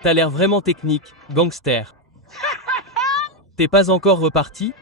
T'as l'air vraiment technique, gangster. T'es pas encore reparti?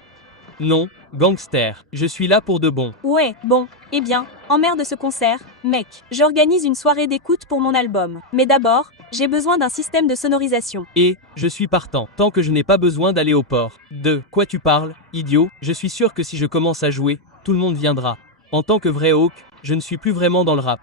Non, gangster, je suis là pour de bon. Ouais, bon, eh bien, emmerde ce concert, mec. J'organise une soirée d'écoute pour mon album. Mais d'abord, j'ai besoin d'un système de sonorisation. Et, je suis partant, tant que je n'ai pas besoin d'aller au port. De quoi tu parles, idiot? Je suis sûr que si je commence à jouer, tout le monde viendra. En tant que vrai Hawk, je ne suis plus vraiment dans le rap.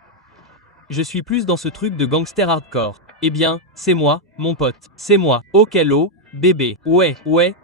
Je suis plus dans ce truc de gangster hardcore. Eh bien, c'est moi, mon pote. C'est moi. Hawk Hello, bébé. Ouais,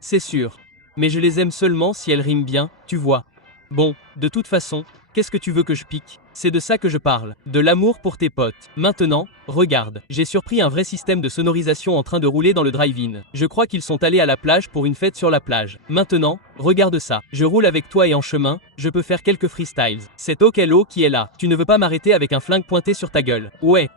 c'est sûr. Mais je les aime seulement si elles riment bien, tu vois. Bon, de toute façon, qu'est-ce que tu veux que je pique? C'est de ça que je parle. De l'amour pour tes potes. Maintenant, regarde, j'ai surpris un vrai système de sonorisation en train de rouler dans le drive-in. Je crois qu'ils sont allés à la plage pour une fête sur la plage. Maintenant, regarde ça. Je roule avec toi et en chemin, je peux faire quelques freestyles. C'est Okello qui est là. Tu ne veux pas m'arrêter avec un flingue pointé sur ta gueule. Ouais,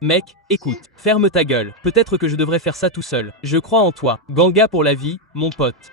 mec, écoute, ferme ta gueule. Peut-être que je devrais faire ça tout seul. Je crois en toi. Ganga pour la vie, mon pote.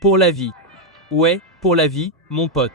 Pour la vie. Ouais, pour la vie, mon pote.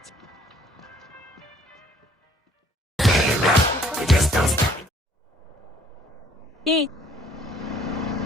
Et,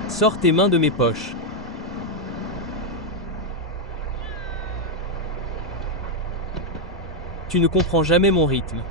Sors tes mains de mes poches. Tu ne comprends jamais mon rythme.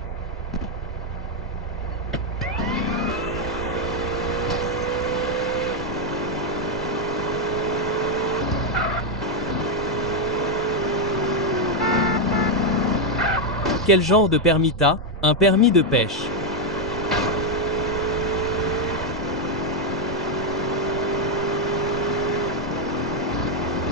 Quel genre de permis t'as? Un permis de pêche.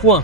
Point.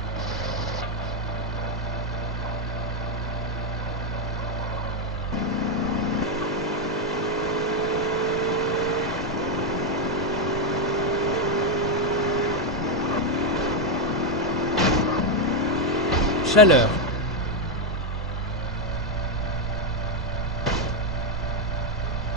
Chaleur.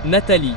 Nathalie.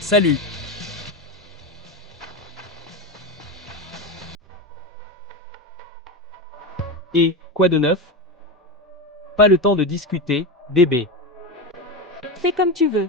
Salut. Et, quoi de neuf? Pas le temps de discuter, bébé. fais comme tu veux.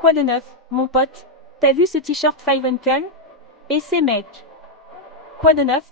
Quoi de neuf, mon pote? T'as vu ce t-shirt Five Uncle? Et ces mecs? Quoi de neuf?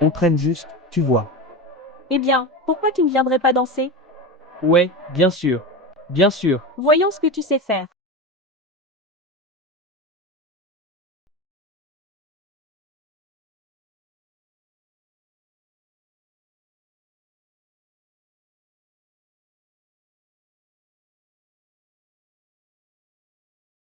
On traîne juste, tu vois. Eh bien, pourquoi tu ne viendrais pas danser? Ouais, bien sûr. Bien sûr. Voyons ce que tu sais faire.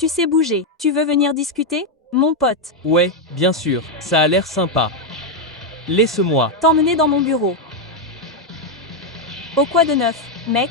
Tu sais bouger. Tu veux venir discuter? Mon pote. Ouais, bien sûr, ça a l'air sympa. Laisse-moi. T'emmener dans mon bureau. Au quoi de neuf, mec?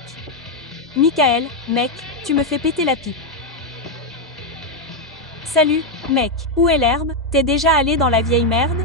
Michael, mec, tu me fais péter la pipe. Salut, mec. Où est l'herbe? T'es déjà allé dans la vieille merde?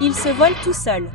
Il se vole tout seul.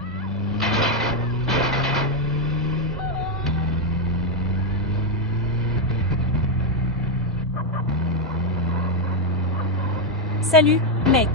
Salut, mec.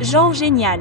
Genre génial.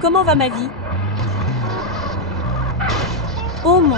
Comment va ma vie? Oh mon.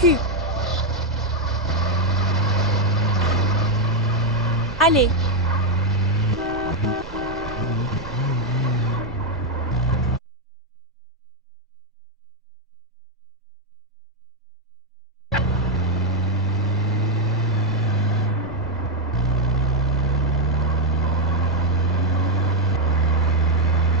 Cul. Allez.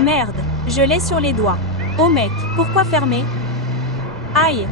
Merde, je l'ai sur les doigts. Oh mec, pourquoi fermer? Aïe.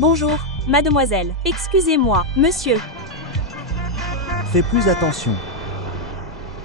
Bonjour, mademoiselle. Excusez-moi, monsieur. Fais plus attention.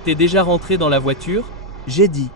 T'es déjà rentré dans la voiture? J'ai dit.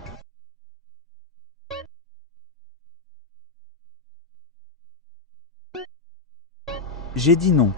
J'ai dit non.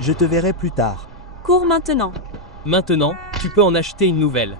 Je te verrai plus tard. Cours maintenant. Maintenant, tu peux en acheter une nouvelle.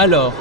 Alors.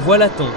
Voilà ton.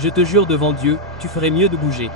Je te jure devant Dieu, tu ferais mieux de bouger.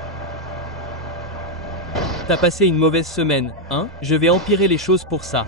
T'as passé une mauvaise semaine, hein? Je vais empirer les choses pour ça.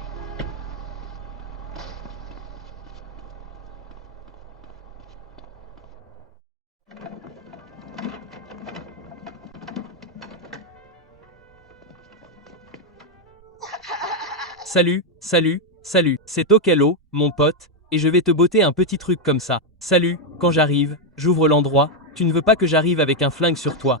Salut, salut, salut, c'est Okello, mon pote, et je vais te botter un petit truc comme ça. Salut, quand j'arrive, j'ouvre l'endroit, tu ne veux pas que j'arrive avec un flingue sur toi.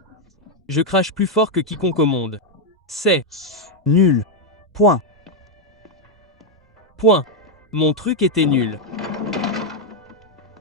Je crache plus fort que quiconque au monde. C'est... Nul. Point. Point. Mon truc était nul.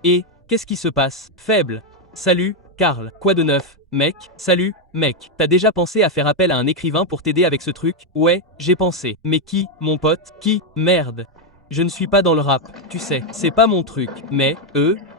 Et, qu'est-ce qui se passe? Faible. Salut, Karl. Quoi de neuf, mec? Salut, mec. T'as déjà pensé à faire appel à un écrivain pour t'aider avec ce truc? Ouais, j'ai pensé. Mais qui, mon pote? Qui? Merde. Je ne suis pas dans le rap, tu sais. C'est pas mon truc. Mais,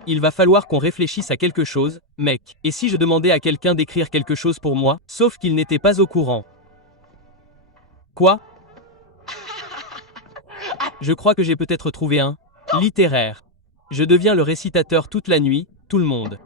il va falloir qu'on réfléchisse à quelque chose, mec. Et si je demandais à quelqu'un d'écrire quelque chose pour moi? Sauf qu'il n'était pas au courant. Quoi? Je crois que j'ai peut-être trouvé un littéraire. Je deviens le récitateur toute la nuit, tout le monde.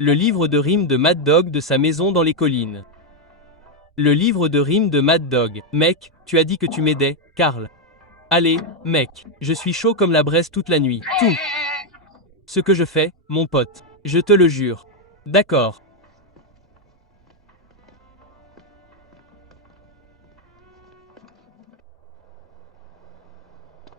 Le livre de rimes de Mad Dog de sa maison dans les collines. Le livre de rimes de Mad Dog. Mec, tu as dit que tu m'aidais, Karl. Allez, mec, je suis chaud comme la braise toute la nuit. Tout ce que je fais, mon pote. Je te le jure. D'accord.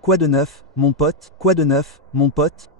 Quoi de neuf, mon pote? Quoi de neuf, mon pote?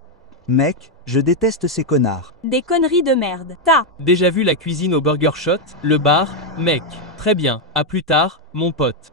Mec, je déteste ces connards. Des conneries de merde. Ta. Déjà vu la cuisine au Burger Shot, le bar, mec. Très bien, à plus tard, mon pote.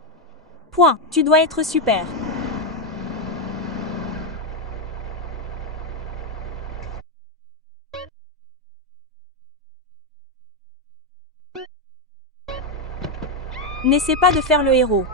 Point. Tu dois être super. N'essaie pas de faire le héros.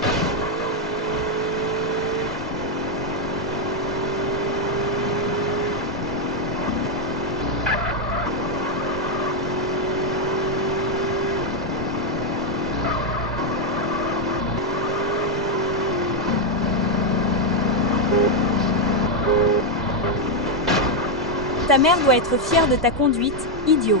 Ta mère doit être fière de ta conduite, idiot.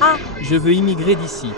Ah, Je veux immigrer d'ici.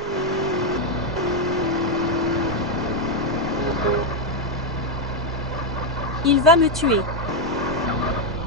il va me tuer.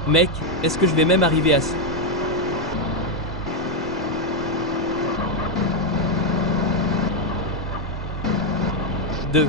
Mec, est-ce que je vais même arriver à ça? Deux.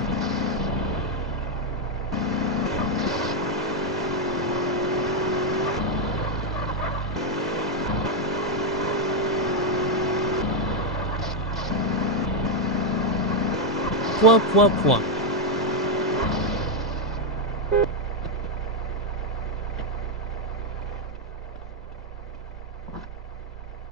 Point, point, point.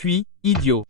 Fuis, idiot.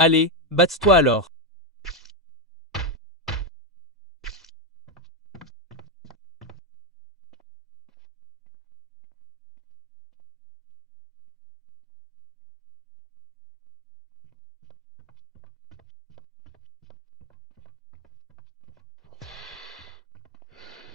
Allez, bats-toi alors.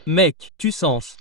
Mec, tu sens.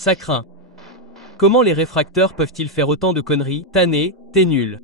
Ça craint. Comment les réfracteurs peuvent-ils faire autant de conneries? Tanné, t'es nul.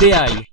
PAI.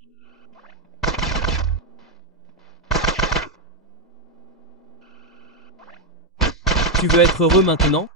Tu veux être heureux maintenant?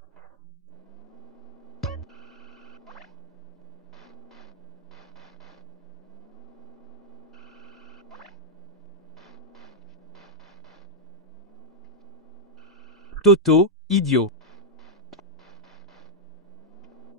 Toto, idiot.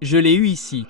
Je l'ai eu ici.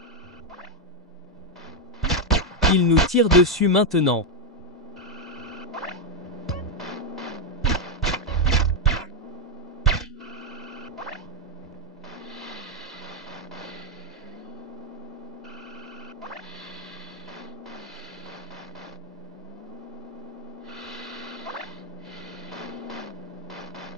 Il nous tire dessus maintenant.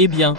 Eh bien.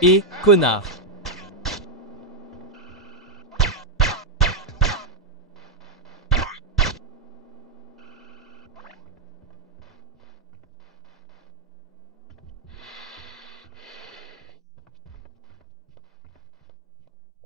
Et, connard.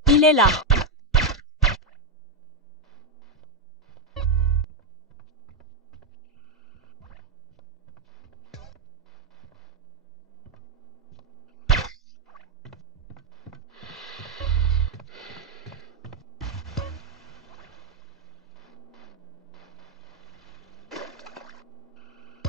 Il est là.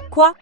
Quoi?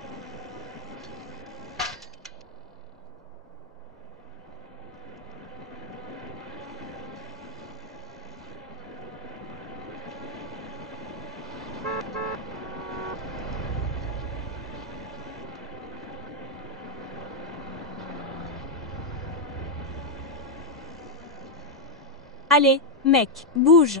Allez, mec, bouge.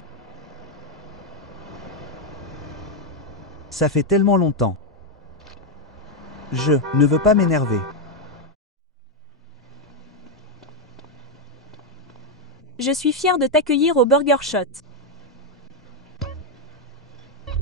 Ça fait tellement longtemps. Je ne veux pas m'énerver. Je suis fier de t'accueillir au Burger Shot.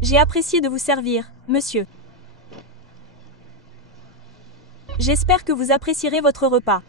J'ai apprécié de vous servir, monsieur. J'espère que vous apprécierez votre repas.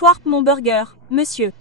Schwarp mon burger, monsieur.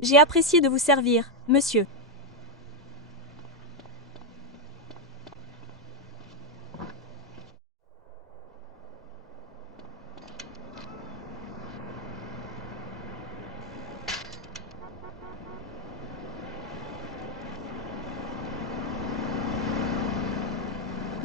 J'ai apprécié de vous servir, monsieur.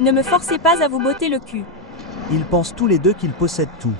Ne me forcez pas à vous botter le cul. Ils pensent tous les deux qu'ils possèdent tout.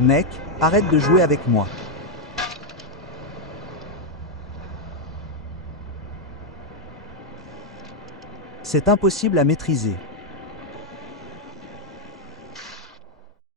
Mec, arrête de jouer avec moi. C'est impossible à maîtriser.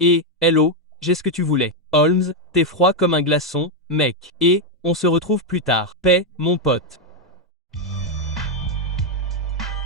Et, hello, j'ai ce que tu voulais. Holmes, t'es froid comme un glaçon, mec. Et, on se retrouve plus tard. Paix, mon pote.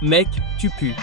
Mec, tu pues.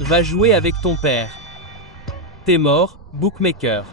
Va jouer avec ton père. T'es mort, bookmaker.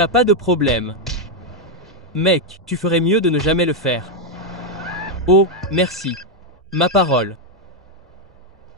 T'as pas de problème. Mec, tu ferais mieux de ne jamais le faire. Oh, merci. Ma parole.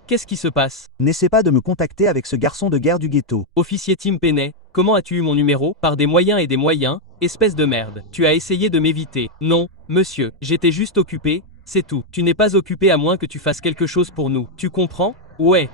Qu'est-ce qui se passe? N'essaie pas de me contacter avec ce garçon de guerre du ghetto. Officier Tim Penney, comment as-tu eu mon numéro? Par des moyens et des moyens, espèce de merde. Tu as essayé de m'éviter. Non, monsieur, j'étais juste occupé, c'est tout. Tu n'es pas occupé à moins que tu fasses quelque chose pour nous. Tu comprends? Ouais.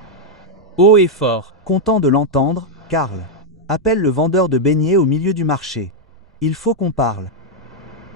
Haut et fort. Content de l'entendre, Karl. Appelle le vendeur de beignets au milieu du marché. Il faut qu'on parle.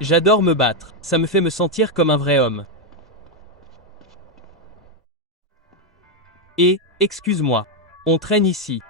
J'adore me battre, ça me fait me sentir comme un vrai homme. Et, excuse-moi. On traîne ici.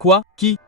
Quoi? Qui?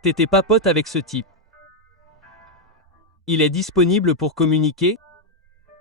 T'étais pas pote avec ce type. Il est disponible pour communiquer?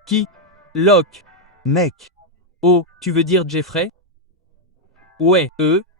Qui? Locke. Mec, Oh, tu veux dire Jeffrey? Ouais,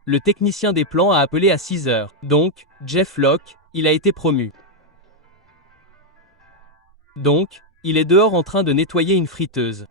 le technicien des plans a appelé à 6 heures. Donc, Jeff Locke, il a été promu. Donc, il est dehors en train de nettoyer une friteuse.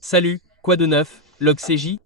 Salut, quoi de neuf, Locke CJ?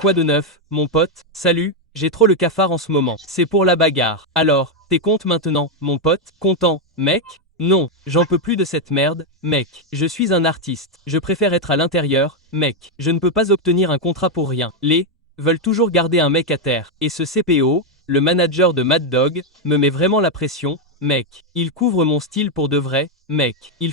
Quoi de neuf, mon pote? Salut, j'ai trop le cafard en ce moment. C'est pour la bagarre. Alors, t'es content maintenant, mon pote? Content, mec? Non, j'en peux plus de cette merde, mec. Je suis un artiste. Je préfère être à l'intérieur, mec. Je ne peux pas obtenir un contrat pour rien. Les veulent toujours garder un mec à terre. Et ce CPO, le manager de Mad Dog, me met vraiment la pression, mec. Il couvre mon style pour de vrai, mec. Il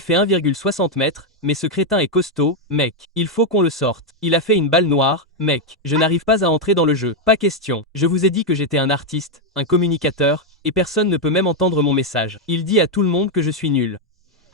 fait 1,60 m, mais ce crétin est costaud, mec. Il faut qu'on le sorte. Il a fait une balle noire, mec. Je n'arrive pas à entrer dans le jeu. Pas question. Je vous ai dit que j'étais un artiste, un communicateur, et personne ne peut même entendre mon message. Il dit à tout le monde que je suis nul.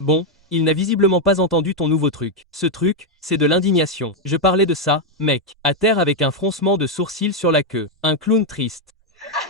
Bon, il n'a visiblement pas entendu ton nouveau truc. Ce truc, c'est de l'indignation. Je parlais de ça, mec. À terre avec un froncement de sourcils sur la queue. Un clown triste.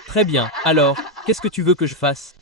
Très bien. Alors, qu'est-ce que tu veux que je fasse?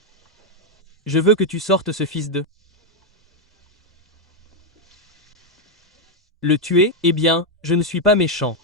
Je veux que tu sortes ce fils de... Le tuer? Eh bien, je ne suis pas méchant.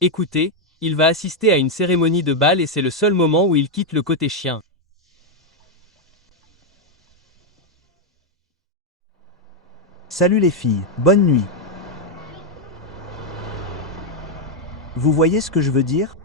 Écoutez, il va assister à une cérémonie de bal et c'est le seul moment où il quitte le côté chien. salut les filles, bonne nuit. Vous voyez ce que je veux dire?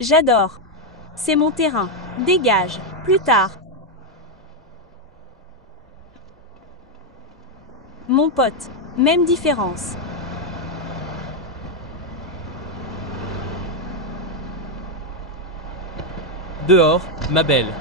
J'adore. C'est mon terrain. Dégage. Plus tard. Mon pote. Même différence. Dehors, ma belle.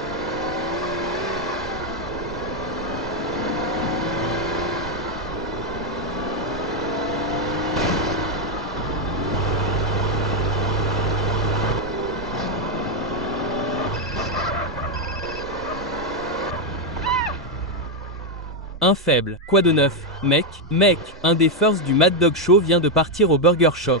Un faible. Quoi de neuf, mec? Mec, un des firsts du Mad Dog Show vient de partir au Burger Shop.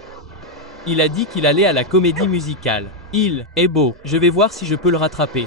Il a dit qu'il allait à la comédie musicale. Il est beau. Je vais voir si je peux le rattraper.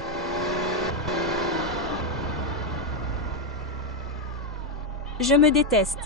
Je me déteste.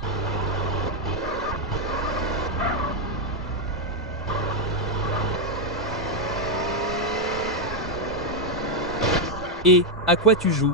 Et, à quoi tu joues?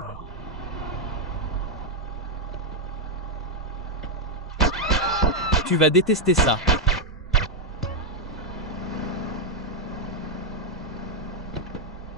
Tu vas détester ça.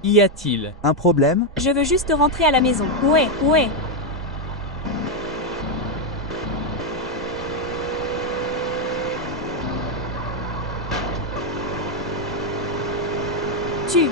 Y a-t-il? Un problème? Je veux juste rentrer à la maison. Ouais, ouais. Tu.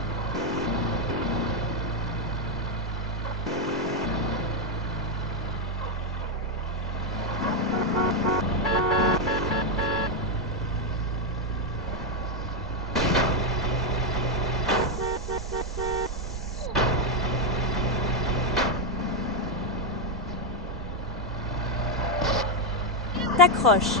T'accroches.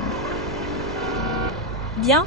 Bien.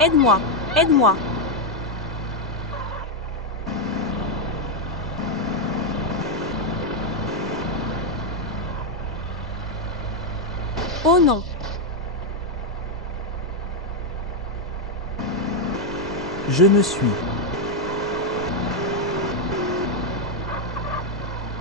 Aide-moi. Aide-moi. Oh non. Je ne suis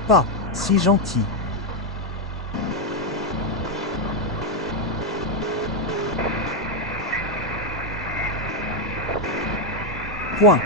pas si gentil. Point.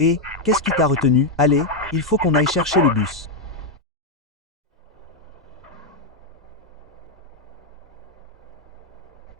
Et, qu'est-ce qui t'a retenu? Allez, il faut qu'on aille chercher le bus.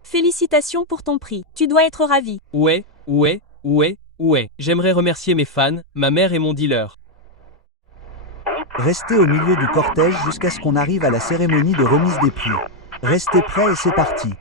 Félicitations pour ton prix. Tu dois être ravi. Ouais. J'aimerais remercier mes fans, ma mère et mon dealer. Restez au milieu du cortège jusqu'à ce qu'on arrive à la cérémonie de remise des prix. Restez prêts et c'est parti.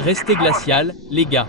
Restez glacial, les gars.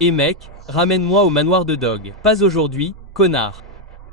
Et mec, ramène-moi au manoir de Dog. Pas aujourd'hui, connard.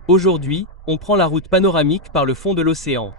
Aujourd'hui, on prend la route panoramique par le fond de l'océan.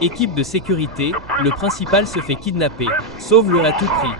Équipe de sécurité, le principal se fait kidnapper. Sauve-le à tout prix.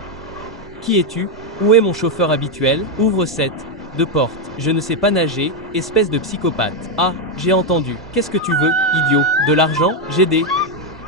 Qui es-tu? Où est mon chauffeur habituel? Ouvre cette de porte. Je ne sais pas nager, espèce de psychopathe. Ah, j'ai entendu. Qu'est-ce que tu veux, idiot? De l'argent? J'ai des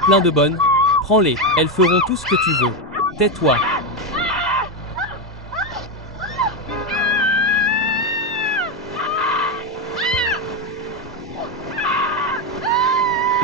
plein de bonnes. Prends-les, elles feront tout ce que tu veux. Tais-toi.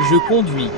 Je conduis.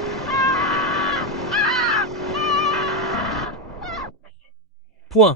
Point.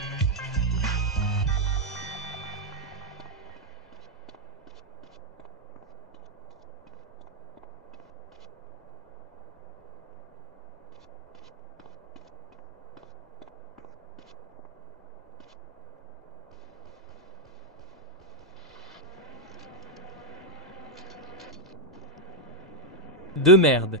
De merde.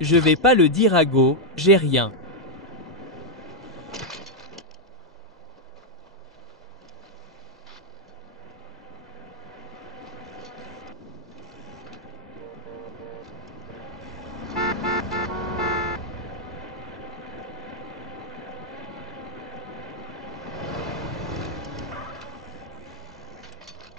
Je vais pas le dire à Go, j'ai rien.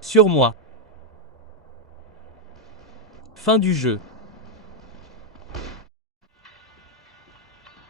Sur moi. Fin du jeu.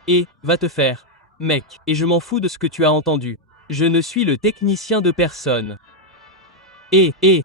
Et, va te faire. Mec, et je m'en fous de ce que tu as entendu. Je ne suis le technicien de personne.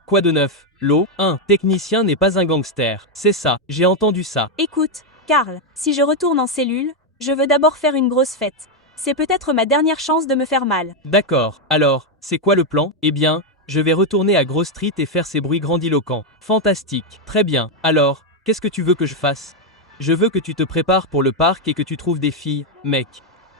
Quoi de neuf? L'eau, un technicien n'est pas un gangster. C'est ça, j'ai entendu ça. Écoute, Karl, si je retourne en cellule, je veux d'abord faire une grosse fête. C'est peut-être ma dernière chance de me faire mal. D'accord, alors, c'est quoi le plan? Eh bien, je vais retourner à Grove Street et faire ces bruits grandiloquents. Fantastique, très bien. Alors, qu'est-ce que tu veux que je fasse? Je veux que tu te prépares pour le parc et que tu trouves des filles, mec.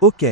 Ok.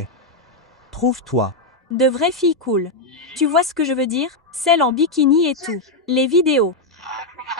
Trouve-toi. De vraies filles cool. Tu vois ce que je veux dire? Celles en bikini et tout. Les vidéos.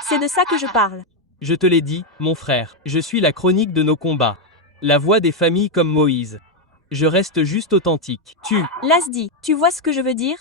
C'est de ça que je parle. Je te l'ai dit, mon frère, je suis la chronique de nos combats. La voix des familles comme Moïse. Je reste juste authentique. Lasdi, tu vois ce que je veux dire?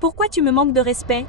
Pourquoi tu me manques de respect?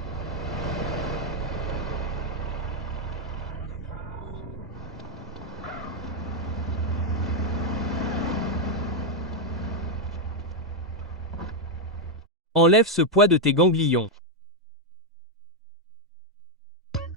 Enlève ce poids de tes ganglions.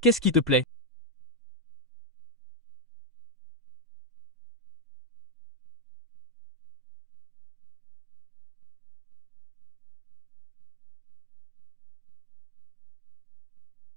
Qu'est-ce qui te plaît?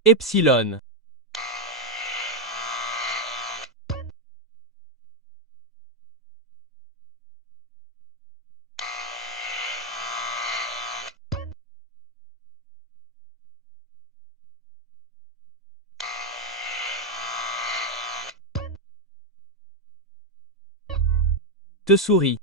Epsilon. Te souris.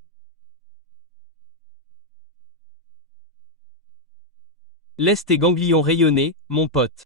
Laisse tes ganglions rayonner, mon pote.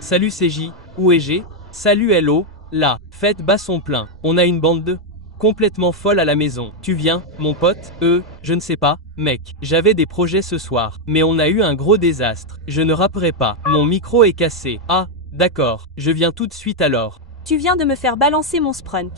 Salut CJ, où est-je? Salut Hello, là, faites bas son plein. On a une bande de complètement folle à la maison. Tu viens, mon pote? Je ne sais pas, mec. J'avais des projets ce soir, mais on a eu un gros désastre. Je ne rapperai pas. Mon micro est cassé. Ah, d'accord. Je viens tout de suite alors. Tu viens de me faire balancer mon sprunk.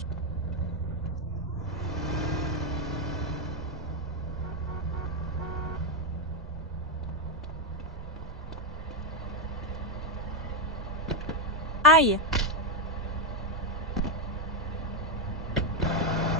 Aïe!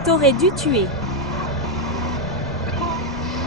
T'aurais dû tuer.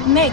Mec!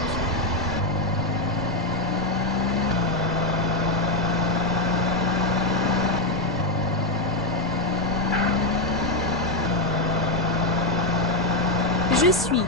Je suis.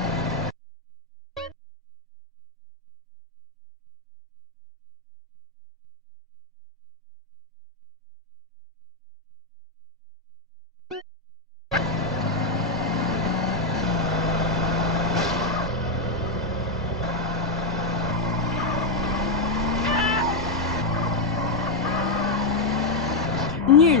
Nul.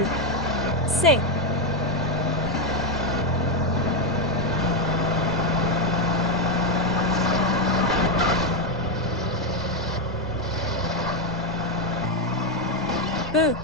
C'est.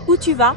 Où tu vas?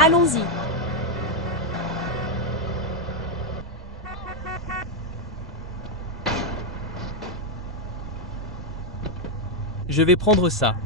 Allons-y. Je vais prendre ça.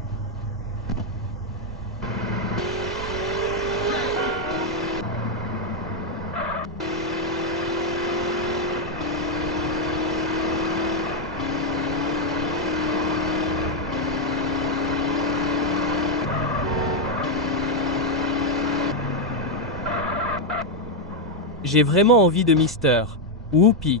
J'ai vraiment envie de Mister. Whoopi.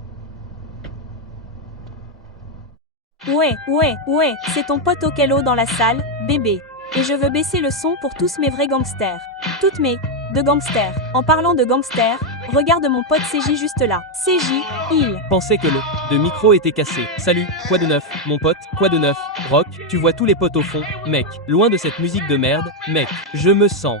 Ouais, c'est ton pote Okello dans la salle, bébé. Et je veux baisser le son pour tous mes vrais gangsters. Toutes mes de gangsters. En parlant de gangsters, regarde mon pote CJ juste là. CJ, il. Pensais que le micro était cassé. Salut, quoi de neuf, mon pote? Quoi de neuf? Rock, tu vois tous les potes au fond, mec. Loin de cette musique de merde, mec. Je me sens.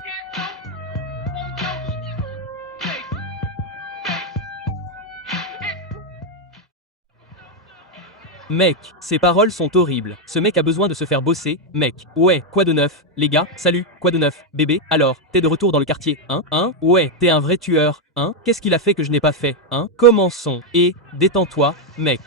Mec, ces paroles sont horribles. Ce mec a besoin de se faire bosser, mec. Ouais, quoi de neuf? Les gars, salut, quoi de neuf? Bébé, alors, t'es de retour dans le quartier, hein? Ouais, t'es un vrai tueur, hein? Qu'est-ce qu'il a fait que je n'ai pas fait, hein? Commençons. Et, détends-toi, mec.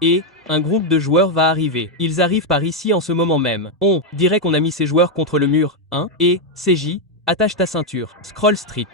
Et, un groupe de joueurs va arriver. Ils arrivent par ici en ce moment même. On dirait qu'on a mis ces joueurs contre le mur, hein? Et, CJ, attache ta ceinture. Scroll Street.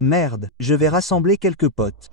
Merde, je vais rassembler quelques potes.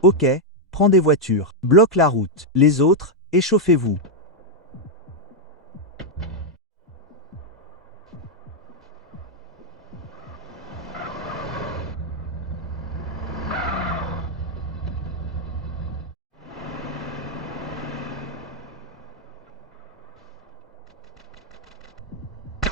Ok, prends des voitures, bloque la route. Les autres, échauffez-vous.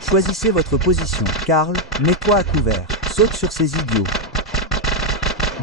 Choisissez votre position. Karl, mets-toi à couvert. Saute sur ces idiots.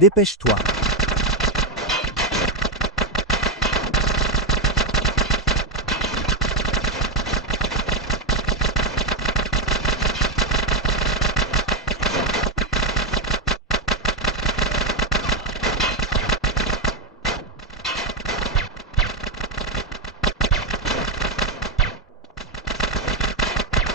Dépêche-toi.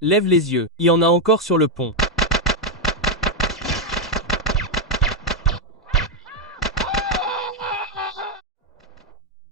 Lève les yeux, il y en a encore sur le pont.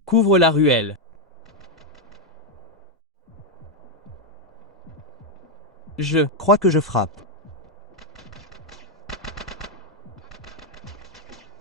Couvre la ruelle. Je Crois que je frappe.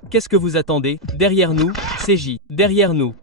Qu'est-ce que vous attendez? Derrière nous, CJ, derrière nous.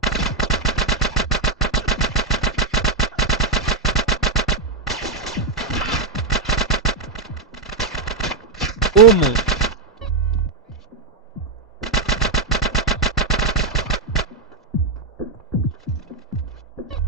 Oh mon!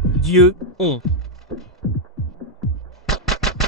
Dieu, on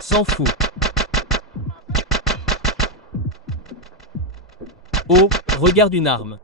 s'en fout. Oh, regarde une arme.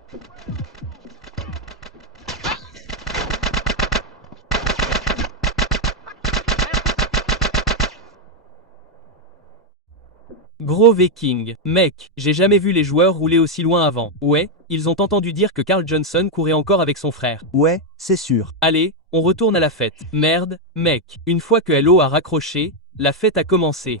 Gros viking. Mec, j'ai jamais vu les joueurs rouler aussi loin avant. Ouais, ils ont entendu dire que Carl Johnson courait encore avec son frère. Ouais, c'est sûr. Allez, on retourne à la fête. Merde, mec, une fois que Hello a raccroché, la fête a commencé.